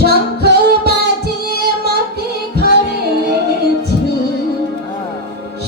শঙ্খ বাজিয়ে মাকে ঘরেছি,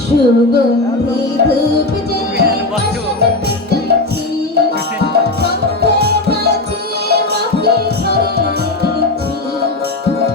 সুগন্ধি ধূপ জ্বেলে আসন পেতেছি। শঙ্খ বাজিয়ে মাকে ঘরেছি,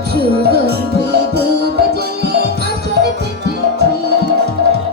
সুগন্ধি ধূপ জ্বেলে আসন পেতেছি।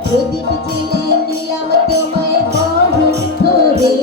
প্রদীপ জ্বেলে নিলাম তোমায় বরণ করে,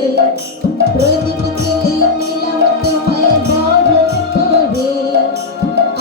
প্রদীপ জ্বেলে নিলাম তোমায় বরণ করে।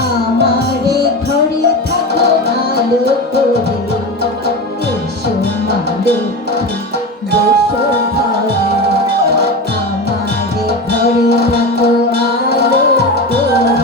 আমারে ঘরে থাকো আলো করে, এসো মা লক্ষ্মী বসো ঘরে। আমারে ঘরে থাকো আলো করে।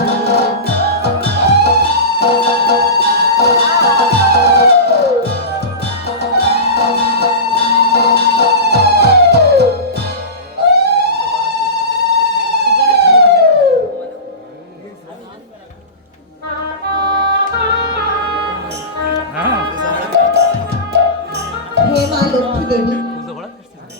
হে মা লক্ষ্মী দেবী,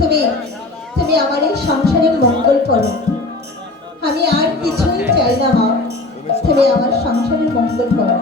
তুমি তুমি আমার এই সংসারের মঙ্গল করো। আমি আর কিছুই চাই না মা, তুমি আমার সংসারের মঙ্গল করো।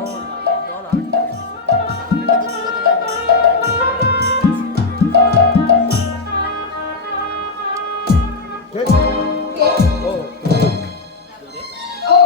কে? ও,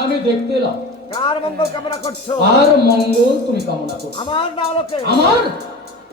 আমি দেখতে এলাম। কার মঙ্গল কামনা করছো? আর মঙ্গল তুমি কামনা করছো? আমার না অলোকে। আমার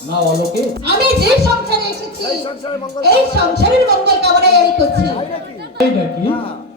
না অলোকে? আমি যে সংসারে এসেছি এই সংসারের মঙ্গল এই সংসারের মঙ্গল কামনাই আমি করছি। তাই নাকি? এই নাকি?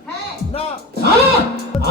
হ্যাঁ, না, না!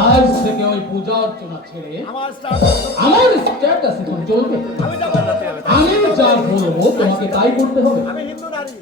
আজ থেকে ওই পূজা অর্চনা ছেড়ে আমার স্টাফ আমার স্ট্যাটাসে তুমি চলবে। আমি যাব না। আমি যা বলবো তোমাকে তাই করতে হবে। আমি হিন্দু নারী,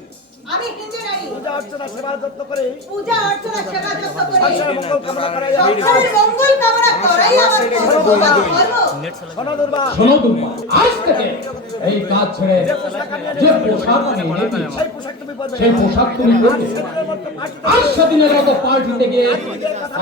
আমি হিন্দু নারী, পূজা অর্চনা সেবা যত্ন করে পূজা অর্চনা সেবা যত্ন করে সংসারের মঙ্গল কামনা করাই আমার সংসারের মঙ্গল কামনা করাই আমার কর্তব্য। বলো। শোনো দুর্বা, শোনো তুমি, আজ থেকে এই কাজ ছেড়ে যে পোশাক আমি এনেছি সেই পোশাক তুমি পরবে। সেই পোশাক তুমি পরবে। সেদিনের মতো পার্টিতে আর সেদিনের মতো পার্টিতে গিয়ে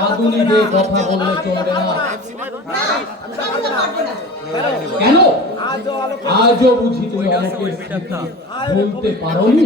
আধুনিকের কথা বললে চলবে না। না, আমি তো পারবো না। কেন? আজও আলোকে আজও বুঝি তুমি অনেকের স্মৃতি ভুলতে পারোনি।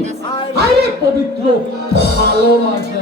আরে পবিত্র ভালোবাসা।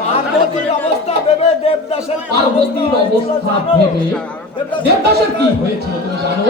পার্বতীর অবস্থা ভেবে দেবদাসের পার্বতীর অবস্থা ভেবে দেবদাসের কি হয়েছিল তুমি জানো?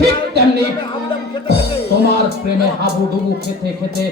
ঠিক তেমনি হাবুডাবু খেতে খেতে তোমার প্রেমে হাবুডুবু খেতে খেতে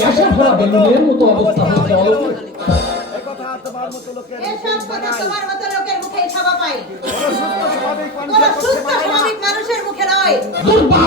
গ্যাসে ভরা বেলুনের মতো অবস্থা হয়েছে অলৌকিক। এই কথা তোমার মতো লোকের এসব কথা তোমার মতো লোকের মুখে শোভা পায়, কোনো সুস্থ স্বাভাবিক কোনো মানুষের পক্ষে সুস্থ মানে না। স্বাভাবিক মানুষের মুখে নয়। দুর্বা!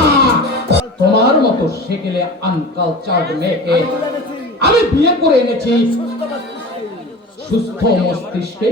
তোমার মতো সেকেলে আনকালচার্ড মেয়েকে তুলে এনেছি আমি বিয়ে করে এনেছি সুস্থ মস্তিষ্কে। সুস্থ মস্তিষ্কে।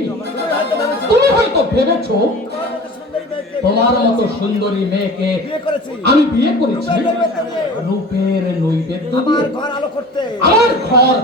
তুমি হয়তো ভেবেছো তুমি হয়তো ভেবেছো তোমার মতো সুন্দরী মেয়েকে তোমার মতো সুন্দরী মেয়েকে বিয়ে করেছি আমি বিয়ে করেছি রূপের নৈবেদ্য দিয়ে। রূপের নৈবেদ্য আমার দিয়ে। ঘর আলো করতে আমার ঘর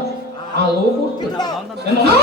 আলো করতে। কেন না?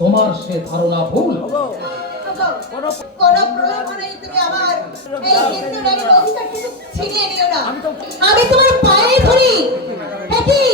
তোমার সে ধারণা ভুল। ওগো, কোনো প্রলোভনেই তুমি আমার এই হিন্দু নারীর অধিকার কিন্তু ছিনিয়ে নিও না। আমি তোমার পায়ে ধরি। একই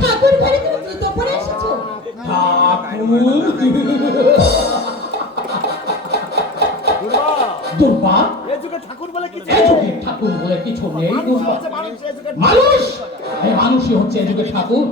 ঠাকুর ঘরে তুমি জুতো পরে এসেছো। দুর্বা, দুর্বা! এই যুগে ঠাকুর বলে কিছু এই নেই। যুগে ঠাকুর বলে কিছু নেই দুর্বা। মানুষ এই যুগে মানুষ! এই মানুষই হচ্ছে এই যুগে ঠাকুর।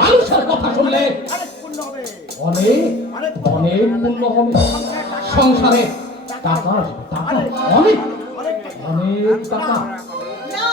মানুষের কথা শুনলে অনেক পুণ্য হবে। অনেক অনেক পুণ্য হবে। সংসারে টাকা আসবে, টাকা অনেক অনেক টাকা। না,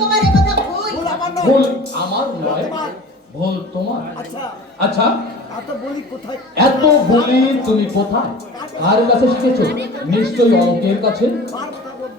তোমার এই কথা ভুল। ভুল আমার নয়। ভুল আমার নয়, ভুল তোমার। আচ্ছা, আচ্ছা, এত বলি কোথায়? এত বলি তুমি কোথায়? কার কাছে শিখেছো? নিশ্চয়ই অঙ্কের কাছে।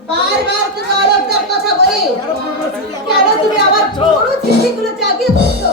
বারবার তুমি অলক্ষার কথা বলে কারো পূর্ণ স্মৃতি আমার কেন তুমি আমার পুরো স্মৃতিগুলো জাগিয়ে তুলছো?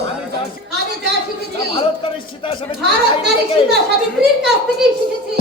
আমি যা শিখেছি ভারতকারী সীতা সাবিত্রী ভারত নারী সীতা সাবিত্রীর কাছ থেকেই শিখেছি।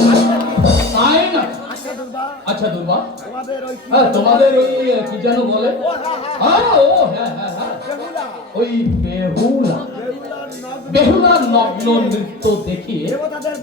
তাই না? আচ্ছা দুর্বা, আচ্ছা দুর্বা, তোমাদের ওই হ্যাঁ তোমাদের ওই কি যেন বলে? ও হ্যাঁ হ্যাঁ ও হ্যাঁ হ্যাঁ হ্যাঁ, বেহুলা, ওই বেহুলা। বেহুলার নগ্ন বেহুলার নগ্ন নৃত্য দেখিয়ে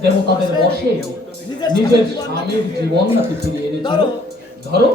দেবতাদের বসে নিজের স্বামীর জীবন নাকি ফিরিয়ে এনেছিল। ধরো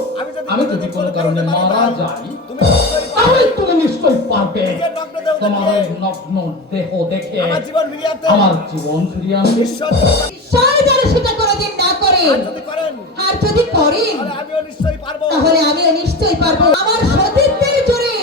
আমি যদি কোনো কারণে মারা যাই তুমি নিশ্চয়ই তাহলে তুমি নিশ্চয়ই পারবে নিজের নগ্ন দেহ তোমার দেখে ওই নগ্ন দেহ দেখে আমার জীবন ফিরিয়ে আনতে আমার জীবন ফিরিয়ে আনবে। ঈশ্বর যদি ঈশ্বর যেন সেটা কোনোদিন না করে, যদি করেন আর যদি করেন তাহলে আমিও নিশ্চয়ই পারবো। তাহলে আমিও নিশ্চয়ই পারবো। আমার সতীত্বের জোরে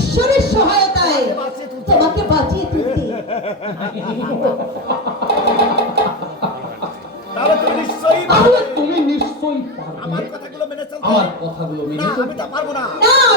ঈশ্বরের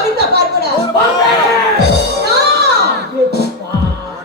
আমি তা পারবো না। না,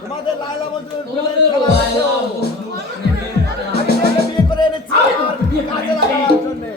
তোমাদের লাইলা মজনু তোমাদের খেলা লায়লা দেখো। মজনু আমি তাকে বিয়ে করে এনেছি আমার বিয়ে করে কাজে এনেছি। লাগাবার জন্যে।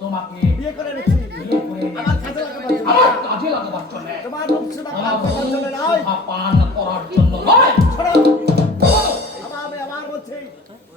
তোমাকে বিয়ে করে এনেছি বিয়ে করে আমার কাজে লাগাবার জন্যে। আমার কাজে লাগাবার জন্য তোমার রূপসুধা পান আমার করার জন্যে নয়। রূপসুধা পান করার জন্য নয়। শোনো, বলো, আমি আবার বলছি,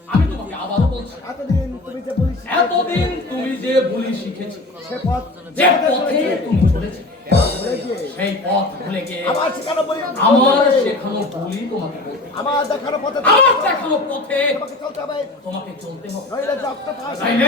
আমি তোমাকে আবারও বলছি, এতদিন তুমি যে বলিস এতদিন তুমি যে বুলি শিখেছি, সে পথ যে পথে তুমি চলেছিলে, ভুলে গিয়ে সেই পথ ভুলে গিয়ে আমার শেখানো বলি আমার শেখানো বলি তোমাকে বলতে হবে। আমার দেখানো পথে আমার দেখানো পথে তোমাকে চলতে হবে, তোমাকে চলতে হবে। নইলে যতটা পাস তাইলে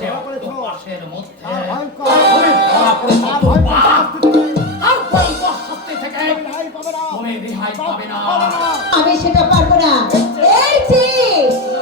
যে অক্টোপাসের মধ্যে আর ভয়ঙ্কর তুমি ধরা পড়েছ আর তো ভয়ঙ্কর বাপ। শাস্তি থেকে আর ভয়ঙ্কর শাস্তি থেকে রেহাই পাবে না। তুমি রেহাই পাবে না। পাবে না। আমি সেটা পারবো না। এই যে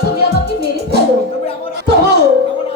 তুমি আমাকে মেরে ফেলো, তুমি আমার তবু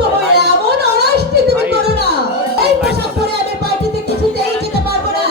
তবু এমন অনাষ্টি তুমি করো না। এই পোশাক পরে আমি পার্টিতে কিছুতেই যেতে পারবো না।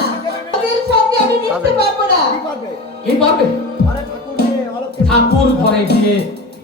ওদের সঙ্গে আমি মিশতে পারবো না। কি করবে? কি পারবে? আরে ঠাকুর নিয়ে অলক্ষে ঠাকুর ঘরে গিয়ে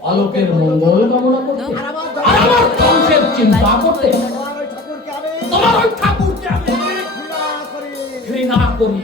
আলোকের মঙ্গল কামনা করতে আর আমার আর আমার ধ্বংসের চিন্তা করতে তোমার ওই ঠাকুরকে আমি তোমার ওই ঠাকুরকে আমি ঘৃণা করি। ঘৃণা করি।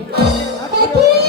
এখনই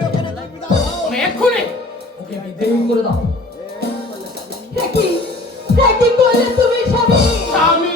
ওখানে তুমি বিদায় হও। তুমি এক্ষুনি ওকে বিদেয় করে দাও। দেখি দেখি করলে তুমি স্বামী। স্বামী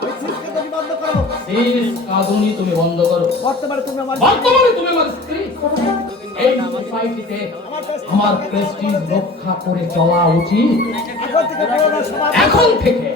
ওই সিসকে তুমি বন্ধ করো। শেষ কাঁদুনি তুমি বন্ধ করো। বর্তমানে তুমি আমার বর্তমানে তুমি আমার স্ত্রী। এই সোসাইটিতে আমার প্রেস্টিজ রক্ষা করে চলা উচিত। এখন থেকে পুরোনো সমাজ এখন থেকে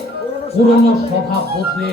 পুরনো স্বভাব বদলে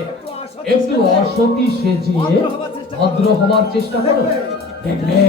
একটু অসতী সেজিয়ে ভদ্র হবার চেষ্টা করো। দেখবে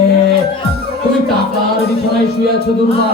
তুমি টাকার বিছানায় শুয়ে আছো দুর্গা,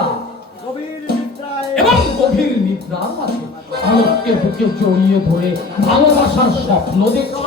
গভীর নিদ্রায় এবং গভীর নিদ্রা আছে আলোককে বুকে জড়িয়ে ধরে ভালোবাসার স্বপ্ন দেখছো।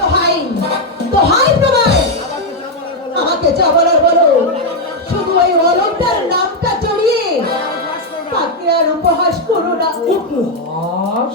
দোহাই দোহাই তোমার, আমাকে যা বলার বলো। শুধু ওই অলঙ্কার নামটা জড়িয়ে তাকে আর উপহাস করো না। উপহাস?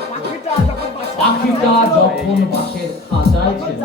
পাখিটা যখন বাসে পাখিটা যখন বাসের খাঁচায় ছিল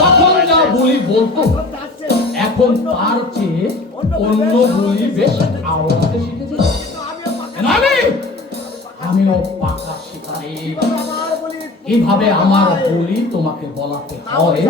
তখন যা বলি বলতো, যাচ্ছে এখন তার চেয়ে অন্য বলি বেশ আওয়াজে শিখেছে। আমিও পাকা শিকারি। আমার বলি কিভাবে আমার বলি তোমাকে বলাতে হয়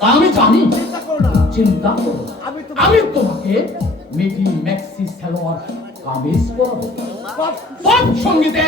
তা আমি জানি। চিন্তা করো না। চিন্তা করো না। আমি তোমাকে- আমি তোমাকে মিডি ম্যাক্সি সালোয়ার কামিজ পরাবো, পপ সঙ্গীতে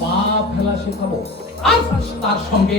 পা ফেলা শেখাবো, আর তার সঙ্গে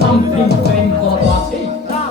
সামথিং প্রেম করা তো আছেই। না,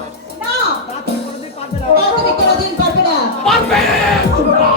না, তা তুমি কোনোদিন পারবে না। তা তুমি কোনোদিন পারবে না। পারবে তোমরা,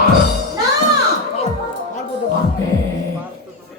না, পারবো তো। পারবে।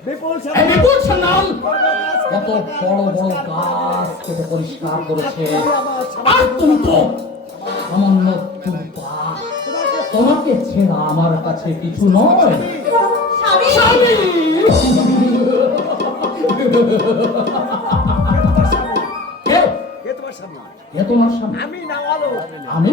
বিপুল এই সেনা বিপুল সান্যাল কত কত বড় বড় গাছ কেটে পরিষ্কার করেছে, আমার আর তুমি তো সামান্য টুপা। তোমাকে ছেড়া আমার কাছে কিছু নয়। স্বামী, স্বামী! কে? কে তোমার স্বামী? কে তোমার স্বামী? আমি না আলো। আমি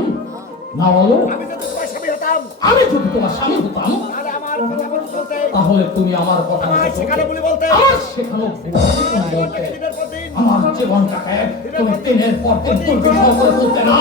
না বলো, আমি যদি তোমার স্বামী হতাম আমি যদি তোমার স্বামী হতাম তাহলে আমার কথা বলে চলতে, তাহলে তুমি আমার কথা আমার মতো সেখানে চলতে। বলে বলতে, আমার শেখানো ভুল তুমি বলতে। দিনের পর দিন আমার জীবনটাকে তুমি দিনের পর দিন দুর্বিষহ করে তুলতে না।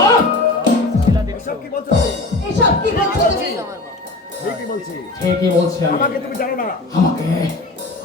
এসব কি বলছো তুমি? এসব কি বলছো তুমি? ঠিকই বলছি। ঠিকই বলছি আমি। আমাকে তুমি জানো না। আমাকে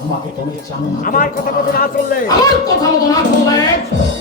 আমাকে তুমি জানো না। আমার কথা মতো না চললে আমার কথা মতো না চললে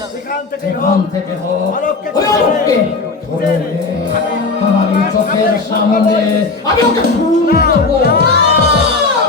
সেখান থেকে যেখান থেকে হোক আলোককে ওই আলোককে ধরে তোমার এই চোখের সামনে আমি ওকে খুন করবো।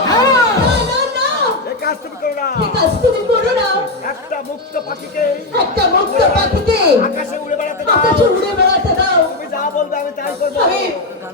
হ্যাঁ। না, না, না, এই কাজ তুমি করো না। এ কাজ তুমি করো না। একটা মুক্ত পাখিকে একটা মুক্ত পাখিকে আকাশে উড়ে বেড়াতে দাও। আকাশে উড়ে বেড়াতে দাও। তুমি যা বলবে আমি তাই করবো।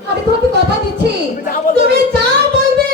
আমি তোমাকে কথা দিচ্ছি, তুমি যা বলবে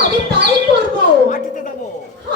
আমি তাই করব। মাটিতে যাবো,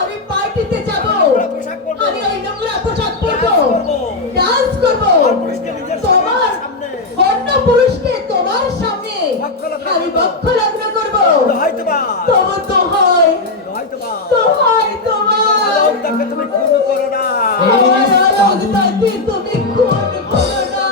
আমি পার্টিতে যাব, পোশাক পরবো, আমি ওই নোংরা পোশাক পরবো, করবো, ডান্স করব। পুরুষকে নিজের তোমার সামনে অন্য পুরুষকে তোমার সামনে বক্ষ লগ্ন আমি করবো। বক্ষ লগ্ন করব। হয়তো বা তবু তো হয়, হয়তো বা তো হয় তোমার। আলোকটাকে তুমি খুন করো না। আমার অলকদাকে তুমি খুন করো না।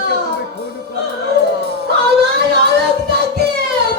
খুন করো না। আমার অলকদাকে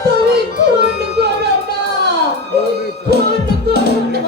তুমি খুন করো না। খুন করো না।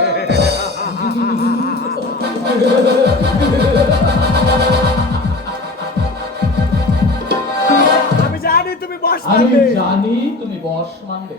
আমি জানি তুমি বস আমি পাবে। জানি তুমি দিবস মানবে?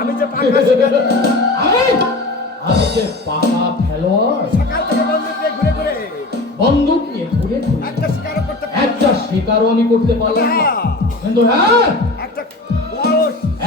আমি যে পাকা শিকারি, আমি যে পাকা খেলোয়াড়, সকাল থেকে বন্দুক নিয়ে ঘুরে ঘুরে বন্দুক নিয়ে ঘুরে ঘুরে একটা শিকার করতে পারি একটা শিকারও আমি করতে পারলাম না। কিন্তু হ্যাঁ, একটা বড়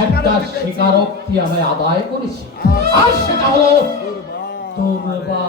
একটা স্বীকারোক্তি আমি আদায় করেছি, আর সেটা হলো তোরবা।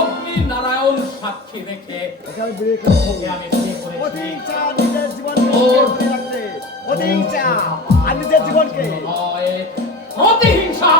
অগ্নি নারায়ণ সাক্ষী রেখে ওকে আমি বিয়ে করেছি। নয়, প্রতিহিংসা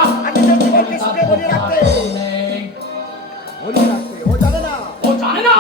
নেই। ও জানে না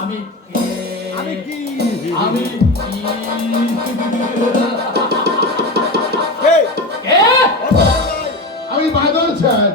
আমি কে, আমি কি। কে? আমি বাদল স্যার।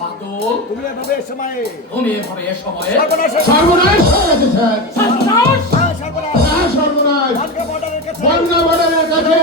বাদল, তুমি এভাবে এ সময়ে তুমি এভাবে এ সময়ে সর্বনাশ সর্বনাশ হয়ে গেছে স্যার। সর্বনাশ! সর্বনাশ হ্যাঁ, সর্বনাশ। বনগা বর্ডারের কাছে বনগা বর্ডারের কাছে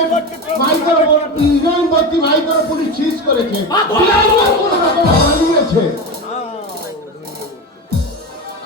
নিয়মবর্তী মাইক্রো পুলিশ সিজ করেছে। হারিয়েছে।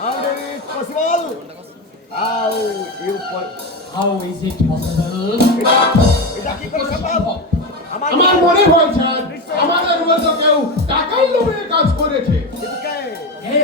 How did it possible? How you How is it possible? এটা কি করে সম্ভব? আমার মনে হয় স্যার, আমাদের মতো কেউ টাকার লোভে কাজ করেছে। কিন্তু কে? এ,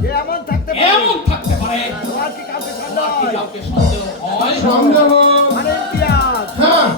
কে এমন থাকতে পারে? এমন থাকতে পারে তোমার কি কাউকে তোমার সন্দেহ কি হয়? কাউকে সন্দেহ হয়? সন্দেহ, মানে ইমতিয়াজ, হ্যাঁ,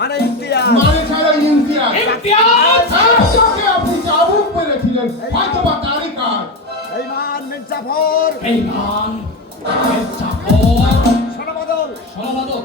মানে ইমতিয়াজ। মানে ছাড়া ইমতিয়াজ। ইমতিয়াজ! হ্যাঁ, যাকে আপনি চাবুক মেরেছিলেন, হয়তো বা তারই কাজ। বেঈমান মির্জাফর, বেঈমান, মির্জাফর, সোনাবদল, সোনাবাদক,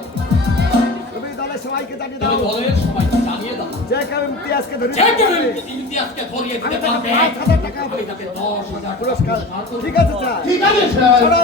তুমি দলের সবাইকে জানিয়ে তুমি দাও দলের সবাইকে জানিয়ে দাও যে কেউ ইমতিয়াজকে ধরে যে কেউ নিয়ে ইমতিয়াজকে ধরিয়ে আমি দিতে তাকে পারবে 5,000 টাকা আমি তাকে 10,000 পুরস্কার। ঠিক আছে স্যার, ঠিক আছে স্যার। শোনো,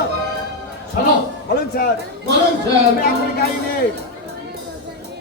শোনো, বলুন স্যার, বলেন স্যার। তুমি এখনই গাড়ি নিয়ে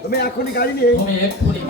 তুমি এক্ষুনি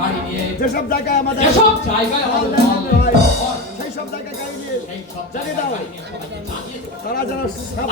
গাড়ি নিয়ে যেসব জায়গায় আমাদের যেসব জায়গায় আমাদের মাল হয়, হয়, সেই সব জায়গায় গাড়ি নিয়ে সেই সব জানিয়ে জায়গায় দাও গাড়ি নিয়ে সবাইকে জানিয়ে দাও। তারা যেন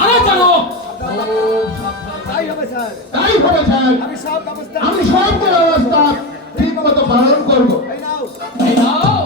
আরে জানো, তাই হবে স্যার, তাই হবে স্যার। আমি সব ব্যবস্থা আমি সব ব্যবস্থা ঠিক মতো পালন করবো। এই নাও, এই নাও,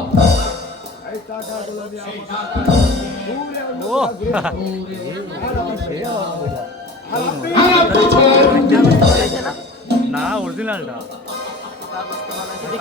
এই টাকাগুলো নিয়ে এই আমার টাকা দূরে অন্য কোথাও ঘুরে যাও। আর আমার ছেলে হবে না। আর আপনি আর আপনি স্যার, না অরিজিনালটা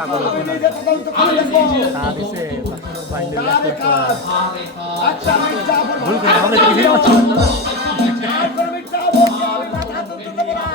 আমি নিজে তদন্ত করে আমি দেখবো। নিজে তা দিছে কারে কাজ? আরে আচ্ছা, মির্জাফর ভুল করে ভালো আমরা কাজ কিছু দিও। করছি আর কোনো মির্জাফরকে আমি মাথা তুলতে দেবো না।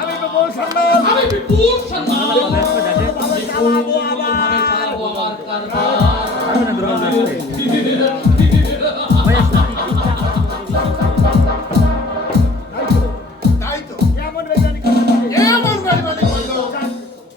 আমি বিপুল সম্মান আমি বিপুল সম্মান ভাবে চালাবো আবার। ভাবে চালাবো আমার কারবার। তাই তো। কেমন বেইমানি করতে পারে? এমন বেইমানি করলো।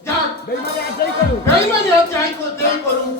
যাক, বেইমানি আর যাই করুক, বেইমানি আর যাই করুক,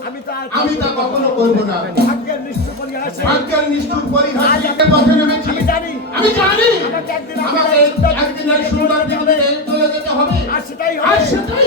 আমি তো আর আমি তা কখনো করবো না। ভাগ্যের নিষ্ঠুর পরিহাসে ভাগ্যের নিষ্ঠুর পরিহাস থেকে পথে নেমেছি। আমি জানি আমি জানি আমাকে একদিন আমাকে একদিন এই সুন্দর জীবনে চলে যেতে হবে। আর সেটাই আর হবে। সেটাই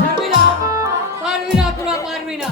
পারবি না, পারবি না, তোরা পারবি না।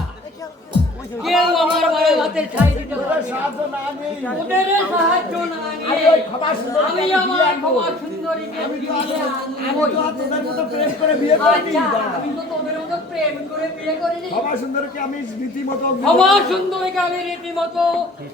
কেউ আমার বাড়ি হাতে ছাই দিতে ওদের পারবি না। সাহায্য না নিয়ে ওদের সাহায্য না আমি নিয়ে ওই খবর সুন্দরীকে আমি আমার বিয়ে আনবো। ক্ষমা সুন্দরীকে আমি তো ফিরিয়ে আর আনবই। তোদের মতো প্রেম করে বিয়ে করিনি। আচ্ছা, আমি তো তোদের মতো প্রেম করে বিয়ে করিনি। খবর সুন্দরীকে আমি রীতিমতো ক্ষমা সুন্দরীকে আমি রীতিমতো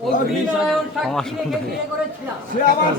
অগ্নিনারায়ণ সাক্ষী রেখে বিয়ে করেছিলাম। সে আমার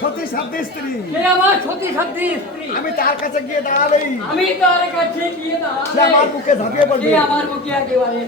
সতী সাধ্যী স্ত্রী। সে আমার সতী সাধ্যী স্ত্রী। আমি তার কাছে গিয়ে দাঁড়ালেই আমি তার কাছে গিয়ে সে আমার দাঁড়ালে বুকে ঝাঁপিয়ে পড়বে। সে আমার মুখে একেবারে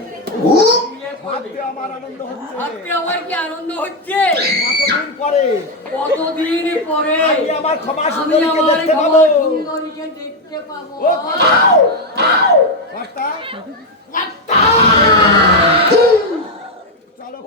বিয়ে করবে। ভাবতে আমার আনন্দ হচ্ছে। আজকে আমার কি আনন্দ হচ্ছে? কতদিন পরে কতদিন পরে আমি আমার ক্ষমা আমি সুন্দরীকে আমার দেখতে ক্ষমা পাবো। সুন্দরীকে দেখতে পাবো। ও কর্তা, চলো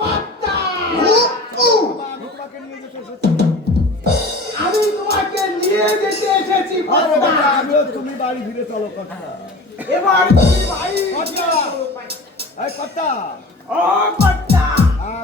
কর্তা। আমি তোমাকে নিয়ে যেতে এসেছি। আমি তোমাকে নিয়ে যেতে এসেছি। আরে বাবা, আমিও তুমি বাড়ি ফিরে চলো কর্তা। এবার তুমি ভাই কর্তা, এই কর্তা, ও কর্তা,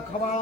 ক্ষমা,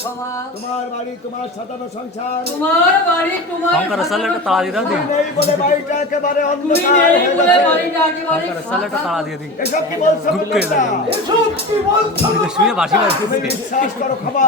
ক্ষমা তোমার বাড়ি, তোমার সাজানো সংসার, তোমার বাড়ি তোমার শঙ্কর সালেটা তাড়া দিয়ে দাও তুমি নেই বলে বাড়িটা একেবারে তুমি অন্ধকার নেই হয়ে বলে গেছে। বাড়িটা একেবারে সালেটা তাড়া দিয়ে দিই এসব কি বলছো ঢুক পেয়ে কর্তা? যাবে। এসব কি বলছো? শুয়ে বাসি তুমি বাজতেছে বিশ্বাস করো ক্ষমা।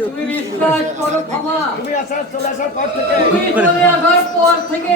তুমি বিশ্বাস করো ক্ষমা। তুমি চলে আসার পর থেকে তুমি চলে আসার পর থেকে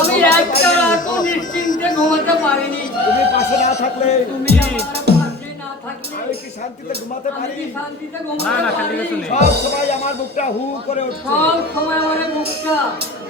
আমি একটা রাতও নিশ্চিন্তে ঘুমাতে পারিনি। তুমি পাশে না থাকলে তুমি আমার পাশে না থাকলে আমি কি শান্তিতে ঘুমাতে আমি পারি? কি শান্তিতে না, ঘুমাতে না, পারি? শান্তিতে শুনি। সব সময় আমার বুকটা হু করে উঠছে। সব সময় আমার মুখটা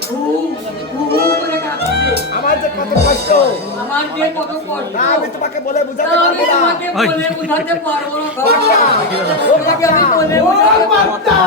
হু হু হু করে কাঁপছে। আমার যে কত কষ্ট, আমার যে কত কষ্ট, তা আমি তোমাকে বলে বুঝাতে তা আমি পারবো না। তোমাকে বলে বোঝাতে পারবো না বাবা। তোমাকে আমি বলে বোঝাতে পারবো না। মাথা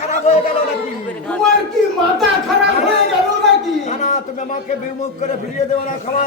খারাপ হয়ে গেল নাকি? তোমার কি মাথা খারাপ হয়ে গেল নাকি? না, না, তুমি আমাকে বিমুখ করে ফিরিয়ে দেবো না খাওয়া।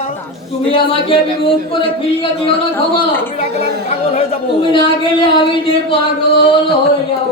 তুমি আমাকে বিমুখ করে ফিরিয়ে দিও না ক্ষমা। তুমি না গেলে আমি পাগল হয়ে যাবো। তুমি না গেলে আমি যে পাগল হয়ে যাবো।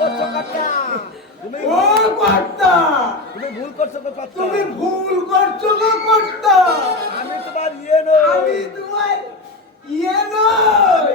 করছো কাটটা? তুমি ও কর্তা, তুমি ভুল করছো গো কাটটা। তুমি ভুল করছো গো কর্তা। আমি তোমার ইয়ে নই। আমি তোমার ইয়ে নই,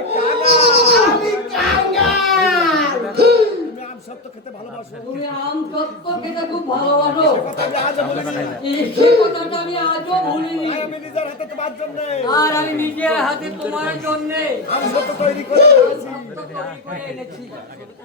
আমি কাঙ্গাল। তুমি আম সত্য খেতে ভালোবাসো। তুমি আম সত্য খেতে খুব ভালোবাসো। কথা আমি আজও বলিনি। এই কথাটা আমি আজও ভুলিনি। তাই আমি নিজের হাতে তোমার জন্য আর আমি নিজের হাতে তোমার জন্যে আম সত্য তৈরি করে এনেছি। তৈরি করে এনেছি।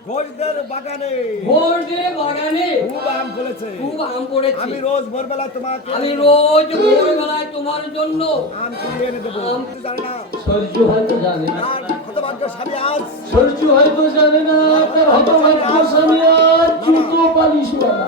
ঘোষদের বাগানে ভোরে বাগানে খুব আম ফলেছে। খুব আম পড়েছে। আমি রোজ ভোরবেলা তোমাকে আমি রোজ ভোরবেলায় তোমার জন্য আম কিনে এনে দেবো। আম- তুমি জানো না সূর্য হয়তো জানে না, আর হতভাগ্য স্বামী আজ সূর্য হয়তো জানে না, তার হতভাগ্য স্বামী আর জুতো পালিশওয়ালা।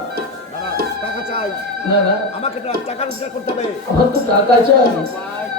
দাঁড়া, টাকা চাই। না না, আমাকে টাকা রোজগার করতে হবে। আমার তো টাকা চাই,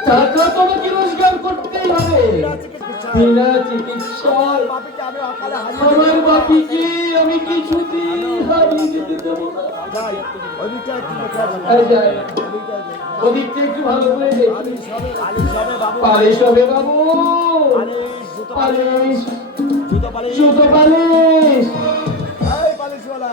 টাকা তোমাকে রোজগার করতেই হবে। বিনা চিকিৎসায়। বিনা চিকিৎসায় বাপিকে আমি অকালে হারিয়ে আমার দেবো। বাপিকে আমি কিছুতেই হারিয়ে যেতে দেবো না। যাই, ওই দিকটা একটু দেখে আসবো। এই যাই, ওই দিকটায় যাই। ওদিকটা একটু ভালো করে দেখি। পালিশ হবে বাবু। পালিশ হবে বাবু, পালিশ, জুতো পালিশ, পালিশ, জুতো পালিশ। জুতো পালিশ, এই পালিশওয়ালা,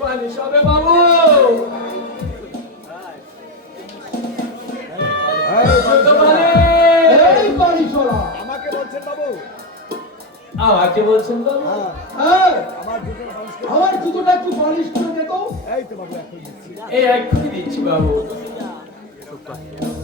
পালিশ হবে বাবু। এই জুতো পালিশওয়ালা। পালিশ, এই পালিশওয়ালা। আমাকে বলছেন বাবু? আমাকে বলছেন বাবু? হ্যাঁ। হ্যাঁ, আমার জুতোর পালিশ করে- আমার জুতোটা একটু পালিশ করে দে তো। এই তো বাবু এখন দিচ্ছি। এই এক্ষুনি দিচ্ছি বাবু।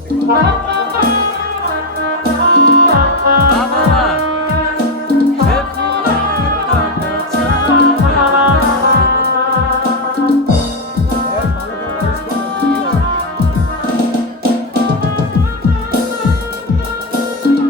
এই ভালো করে পালিশ করে।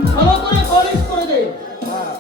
ভালো করে পালিশ করে দে। হ্যাঁ।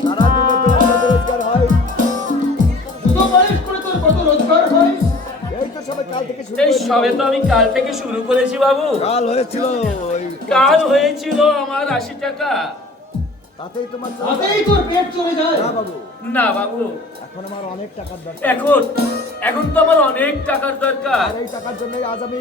সারাদিনে তো কত রোজগার হয়? জুতো পালিশ করে তোর কত রোজগার হয়? এই তো সবাই কাল থেকে শুরু এই করেছি সবে তো বাবু। আমি কাল থেকে শুরু করেছি বাবু। কাল হয়েছিল ওই কাল হয়েছিল আমার 80 টাকা। তাতেই তোমার চলে তাতেই তোর পেট চলে যায়। না বাবু, না বাবু, এখন আমার অনেক টাকার দরকার। এখন এখন তো আমার অনেক টাকার দরকার। আর এই টাকার জন্য আজ আমি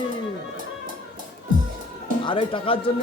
আর এই টাকার জন্য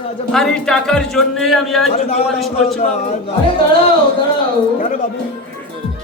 আমি আজ আরে জুতো দাঁড়াও, পালিশ দাঁড়াও, করছি দাঁড়াও, বাবু। দাঁড়াও। আরে দাঁড়াও দাঁড়াও, কেন বাবু?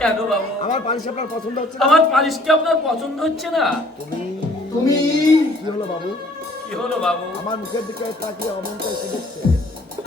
কেন বাবু? আমার পালিশ আপনার পছন্দ হচ্ছে না? আমার পালিশটা আপনার পছন্দ হচ্ছে না? তুমি কি হলো বাবু? কি হলো বাবু? আমার মুখের দিকে তাকিয়ে অমনটা এসে দেখছে।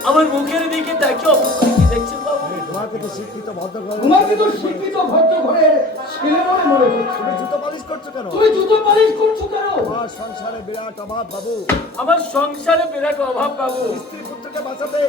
আমার মুখের দিকে দেখে অপমান কি দেখছেন বাবু? তোমাকে তো শিক্ষিত ভদ্র ঘরে তোমাকে তো শিক্ষিত ভদ্র ঘরের ছেলে বলে মনে হচ্ছে। তুমি জুতো পালিশ করছো কেন? তুমি জুতো পালিশ করছো কেন? আমার সংসারে বিরাট অভাব বাবু। আমার সংসারে বিরাট অভাব বাবু। স্ত্রী পুত্রকে বাঁচাতে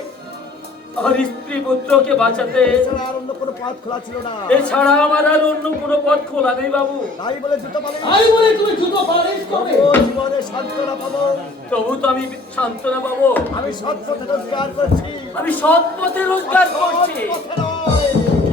আমার স্ত্রী পুত্রকে বাঁচাতে এছাড়া আর অন্য কোনো পথ খোলা ছিল না। এছাড়া আমার আর অন্য কোনো পথ খোলা নেই বাবু। তাই বলে জুতো পালিশ তাই বলে তুমি জুতো পালিশ করবে? ও জীবনে সান্ত্বনা পাবো। তবু তো আমি সান্ত্বনা পাবো। আমি সৎ পথে রোজগার করছি, আমি সৎ পথে রোজগার করছি, পথে নয়।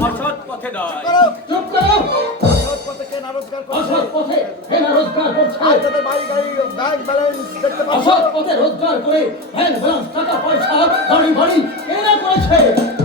অসৎ পথে নয়। করো, চুপ করো। সৎ পথে কে না রোজগার করছে? অসৎ পথে এরা রোজগার করছে। আজ যাদের বাড়ি গাড়ি ব্যাংক ব্যালেন্স দেখতে পাচ্ছ, অসৎ পথে রোজগার করে ভ্যান ভ্যান টাকা পয়সা বাড়ি বাড়ি এরা করেছে।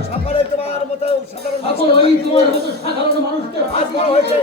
সকলে তোমার মতো সাধারণ এখন ওই তোমার মতো সাধারণ মানুষকে আজ বড় হয়েছে,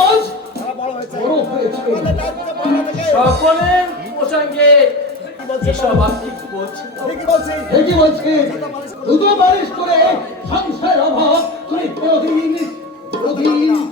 আজ তারা বড় হয়েছে। বড় হয়েছে। আমাদের দায়িত্ব বড় থেকে সকলের প্রসঙ্গে কি বলছে? এসব আপনি কি বলছেন? ঠিকই বলছি। ঠিকই বলছি, জুতো পালিশ করে সংসার অভাব তুমি প্রতিদিন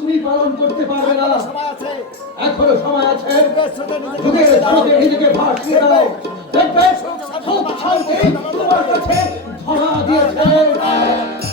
তুমি পালন করতে পারবে না। সময় আছে, এখনো সময় আছে। যুগের স্রোতে নিজেকে যুগের ভাসিয়ে দাও। স্রোতে নিজেকে ভাসিয়ে দাও। দেখবে সুখ শান্তি তোমার কাছে ধরা দিয়েছে।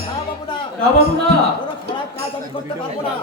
না বাবু না, না বাবু না, কোনো খারাপ কাজ আমি করতে পারবো না।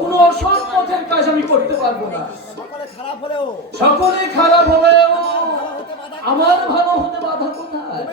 কোনো অসৎ পথের কাজ আমি করতে পারবো না। সকলে খারাপ হলেও সকলে খারাপ হলেও ভালো হতে বাধা। আমার ভালো হতে বাধা কোথায়?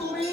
তুমি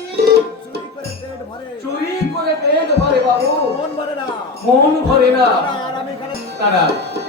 চুরি করে পেট ভরে, চুরি করে পেট ভরে বাবু, মন ভরে না। মন ভরে না। আর আমি এখানে কারা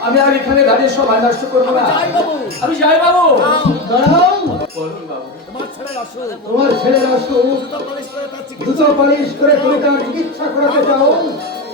আমি আর এখানে দাঁড়িয়ে সবাই নষ্ট করবো না। যাই বাবু। আমি যাই বাবু। দাঁড়াও, বলুন বাবু। তোমার ছেলের অসুখ তোমার ছেলের অসুখ জুতো পালিশ করে তার চিকিৎসা জুতো পালিশ করে তুমি তার চিকিৎসা করাতে চাও,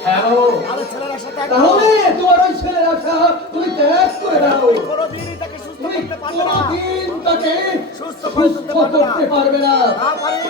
হ্যাঁ বাবু। আরে ছেলের আশা ত্যাগ করো। তাহলে তোমার ওই ছেলের আশা তুমি ত্যাগ করে দাও। কোনোদিনই তাকে সুস্থ তুমি করতে পারবে না। কোনোদিন তাকে সুস্থ করে তুলতে সুস্থ পারবে না। করতে পারবে না। না পারি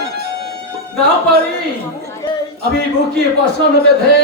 না পারি আমি বুকে বসন বেঁধে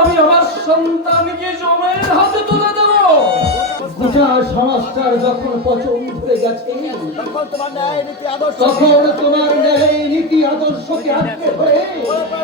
আমি আমার সন্তানকে জমের হাতে তুলে দেবো। গোটা সমাজটার যখন পচন ধরে গেছে, তখন তোমার ন্যায় নীতি আদর্শ তখন তোমার ন্যায় নীতি আদর্শকে আটকে ধরে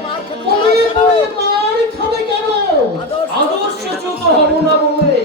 মার খেতে পড়ে পড়ে মার খাবে কেন? আদর্শচ্যুত হব না বলে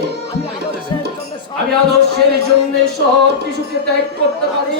আদর্শের জন্য সব আমি আদর্শের জন্য সব কিছুকে ত্যাগ করতে পারি,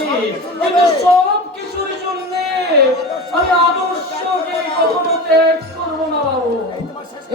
কিন্তু সব কিছুর জন্য আমি আদর্শকে কখনো ত্যাগ করবো না বাবু।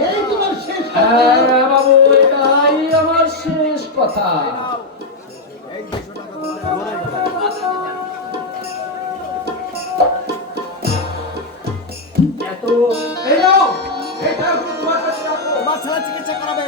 এই তোমার শেষ কথা। হ্যাঁ বাবু, এটাই আমার শেষ কথা। এত এই নাও, এটা তোমার কাছে রাখো। তোমার ছেলে চিকিৎসা করাবে।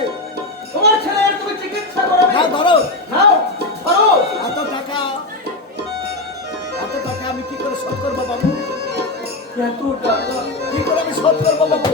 তোমার ছেলের তুমি চিকিৎসা করাবে। নাও ধরো। নাও, ধরো। এত টাকা আমি কি করে শোধ করবো বাবু? এত টাকা, কি করে আমি শোধ করবো বাবু?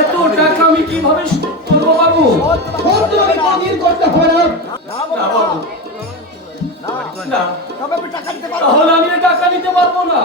এত টাকা আমি কিভাবে শোধ করবো বাবু? শোধ খোদ তোমাকে কোনদিন করতে হবে না। না বাবু, না না। বাবু, না। না, তবে আমি টাকা দিতে পারবো। তাহলে আমি এ টাকা নিতে পারবো না।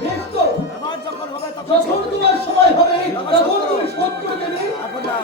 বেশ তো, আমার যখন হবে তখন যখন তোমার সময় হবে তখন তুমি শোধ করে দেবে। এখন না।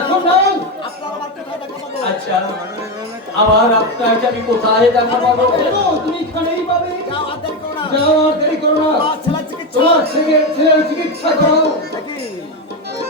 এখন নাও। আপনার আমার কোথায় দেখা পাবো? আচ্ছা, আমার আপনাকে আমি কোথায় দেখা পাবো? এলো, তুমি এখানেই পাবে। যাও, আর দেরি করো না। যাও, আর দেরি করো না। তোমার ছেলের চিকিৎসা। তোমার ছেলের চিকিৎসা করো। দেখি,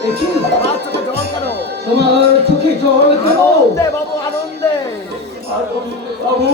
দেখি তোমার চোখে জল কেন? তোমার চোখে জল কেন? আনন্দে বাবু, আনন্দে। বাবু,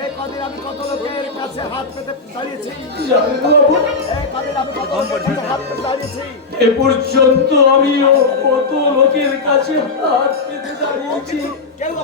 এই কদিন আমি কত লোকের কাছে হাত পেতে দাঁড়িয়েছি। জানেন বাবু, এই কদিন আমি কত লোকের কাছে হাত পেতে দাঁড়িয়েছি। এ পর্যন্ত আমিও কত লোকের কাছে হাত পেতে দাঁড়িয়েছি, কেউ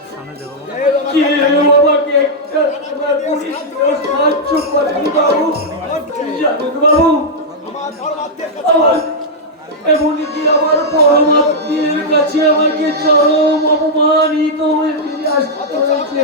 কেউ আমাকে একটা টাকা করে সাহায্য করেনি বাবু। জানেন বাবু, আমার ধর্ম আত্মীয়ের কাছে আমার এমনকি আমার পরমাত্মীয়ের কাছে আমাকে চরম অপমানিত হয়ে ফিরে আসতে হয়েছে।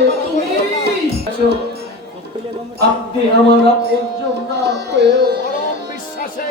আপনি আমার আপনজন না হয়েও পরম বিশ্বাসে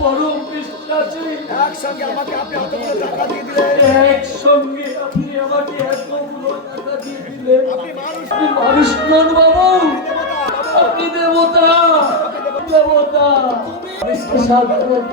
পরম বিশ্বাসে একসঙ্গে আমাকে আপনি অতগুলো টাকা দিয়ে দিলেন। একসঙ্গে আপনি আমাকে এতগুলো টাকা দিয়ে দিলেন। আপনি মানুষ, আপনি মানুষ নন বাবু, দেবতা, বাবু। আপনি দেবতা, দেবতা। আমি সাধারণ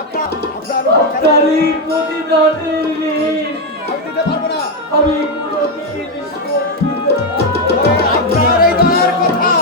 আপনার তারই প্রতিদানের ঋণ আমি দিতে পারবো না। আমি কোনোদিন শোধ দিতে পারবো না। আপনার এই দয়ার কথা,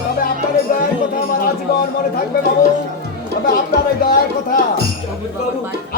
তবে আপনার এই দয়ার কথা আমার আজীবন মনে থাকবে বাবু। তবে আপনার এই দয়ার কথা,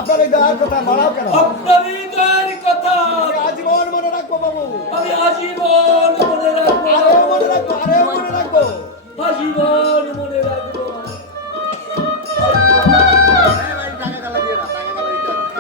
আপনার এই দয়ার কথা মারাও কেন? আপনার এই দয়ার কথা আমি আজীবন মনে রাখবো বাবু। আমি আজীবন মনে রাখবো, আরেও মনে রাখবো, আরেও মনে রাখবো। আজীবন মনে রাখবো।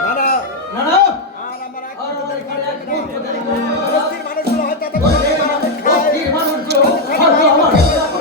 না, না, না না, আর আমার এক আর মিনিট আমাদের দেরি এখানে করবে এক না। মিনিট দেরি করবে না। বস্তির মানুষগুলো হয়তো এত করে নেই, আমি খাই। বস্তির মানুষগুলো হয়তো আমার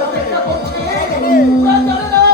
অপেক্ষা করছে। ওরা জানে না,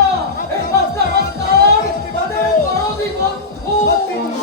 এই বাচ্চা বাচ্চার তাদের দরদি বন্ধু।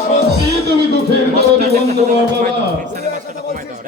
সত্যি তুমি দুঃখের দরদি বন্ধু বাবা। কথা বলছিস,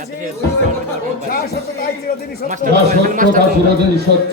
যা সত্য তাই চিরদিনই সত্য। যা সত্য তা চিরদিনই সত্য।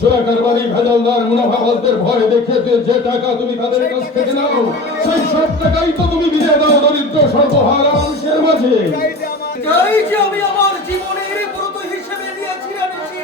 চোরাকার বাড়ি ভেজালদার মুনাফাবাজদের ভয় দেখে যে টাকা তুমি তাদের কাছ থেকে নাও, সেই সব টাকাই তো তুমি বিলিয়ে দাও দরিদ্র সর্বহারা মানুষের মাঝে। এই যে আমার এই যে আমি আমার জীবনের ব্রত হিসেবে নিয়েছি আনিছি,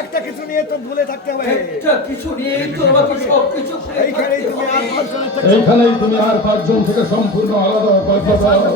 একটা কিছু নিয়ে তো ভুলে থাকতে হবে। একটা কিছু নিয়েই তো আমাকে সবকিছু ফেলে এইখানেই থাকতে তুমি আর হবে। পাঁচজনের থেকে এইখানেই তুমি আর পাঁচজন থেকে সম্পূর্ণ আলাদা কথা দাও।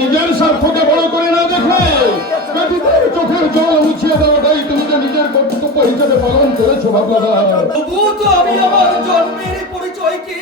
নিজের স্বার্থকে বড় করে না দেখে ব্যতীতের চোখের জল মুছিয়ে দেওয়াটাই তুমি যে নিজের কর্তব্য হিসেবে পালন করেছো বাবলা। তবুও তো আমি আমার জন্মের পরিচয়কে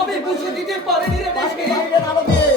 আমি বুঝে দিতে পারিনি রে দেশে। বাইরের আলো দিয়ে,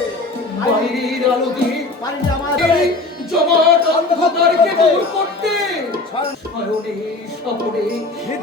বাইরের আলো দিয়ে বাইরে আমার এই জমাট অন্ধকারকে দূর করতে স্মরণে স্বপনে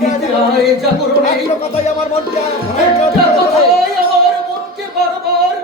নিদ্রায় জাগরণে একটা কথাই আমার মনকে একটা কথাই আমার মনকে বারবার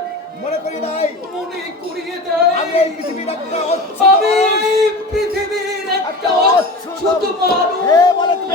মনে করি নাই। মনে করিয়ে দেয়, আমি এই পৃথিবীর একটা আমি এই পৃথিবীর একটা অচ্ছুত মানুষ। হে বলে তুমি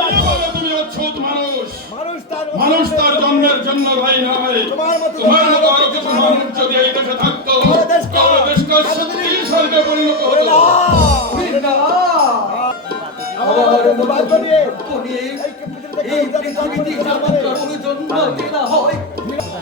তুমি অচ্ছুত মানুষ। মানুষ তার জন্মের জন্য দায়ী নয়। তোমার মতো তোমার মতো আরো কিছু মানুষ যদি এই দেশে থাকতো সত্যি স্বর্গে পরিণত হলো। না আমার দুর্ভাগ্য নিয়ে এই পৃথিবীতে যেমন কারোর জন্ম দেনা হয়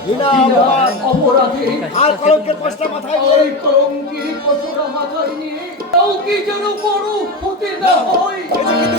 ঘৃণা, অপমান, অপরাধে আর কলঙ্কের পাঁচটা মাথায় করে ওই কলঙ্কির কতটা মাথায় নিয়ে কাউকে যেন বড় হতে না হয়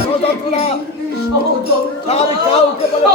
ষড়যন্ত্ররা ষড়যন্ত্র আমি কাউকে বলে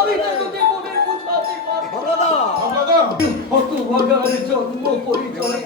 আমি যেন জীবনের বোঝাতে পারবো না। দাদা, হতভাগার জন্ম পরিচয়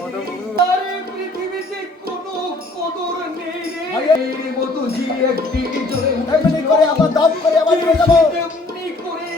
আরে পৃথিবীতে কোনো কদর নেই রে এর মতো যে একদিন জোরে এমনি করে আবার দম করে আবার চলে যাবো। তেমনি করে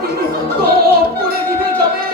তিনি দম করে দিতে যাবে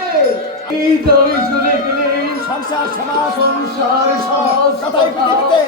এই দাবি চলে গেলে সংসার সমাজ সংসার সমাজ তথা এই পৃথিবীতে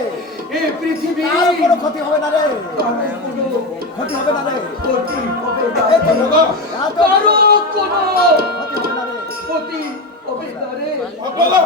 এই পৃথিবী আর কোনো ক্ষতি হবে না রে, কোনো ক্ষতি হবে না রে, ক্ষতি হবে না এই তো দাদা, এত কারো কোনো ক্ষতি হবে না রে, ক্ষতি হবে না রে দাদা,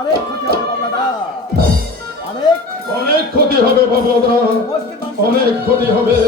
অনেক ক্ষতি হবে বাবলাদা, অনেক অনেক ক্ষতি হবে বাবলাদা, অনেক ক্ষতি হবে।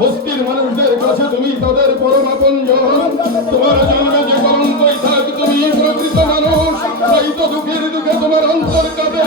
বস্তির মানুষদের কাছে তুমি তাদের পরম আপনজন। তোমার জন্মে যে কলঙ্কই থাক, তুমি প্রকৃত মানুষ। তাই তো দুঃখের দুঃখে তোমার অন্তর কাঁপে।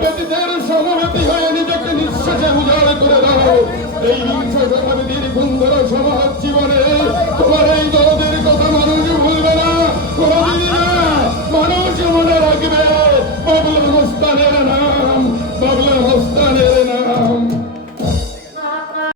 ব্যতীতের সমবেতি হয়ে নিজেকে নিঃশেষে উজাড় করে দাও। এই